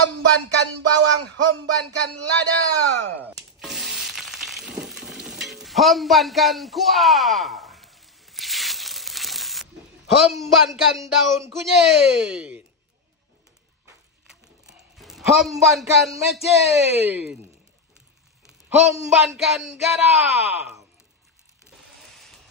Hombankan bawang, hombankan lada. Hombankan kuah. Hombankan daun kunyit. Hombankan mecin. Hombankan garam.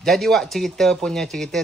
Jadi Wak, cerita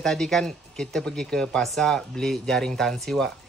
tadi kan kita pergi ke pasar beli jaring tansi Wak.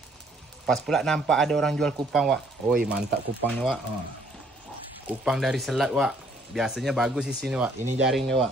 Pas pula nampak ada orang jual kupang Wak. Oi, mantap kupang ni Wak. Kupang dari Selat Wak. Biasanya bagus di sini Wak. Ini jaringnya Wak.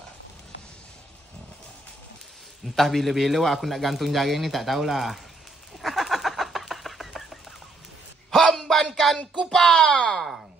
Entah bila-bila Wak aku nak gantung jaring ni tak tahulah. Hombankan kupang.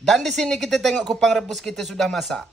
Dan di sini kita tengok kupang rebus kita sudah masak.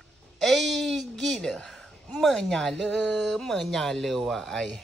Gila. Menyala Wak ai.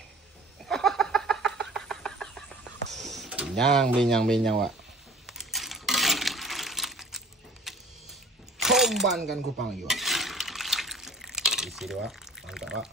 Binyang Wak. Hombankan kupang lagi Wak. Isi dia Wak. Mantap Wak.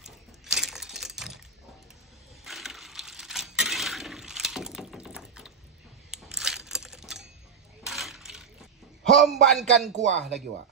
Hombankan kuah lagi Wak.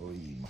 Oi.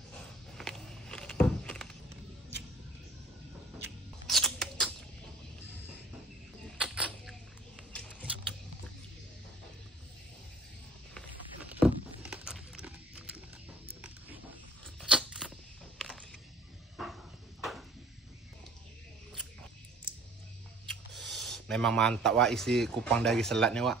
Memang mantap Wak isi kupang dari Selat ni Wak.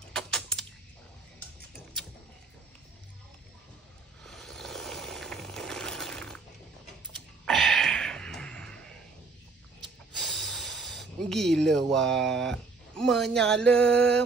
Gila Wak. Menyala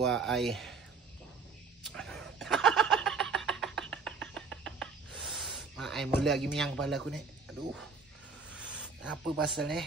Wak ai. Mak ai mula lagi miang kepala aku ni. Aduh. Apa pasal ni?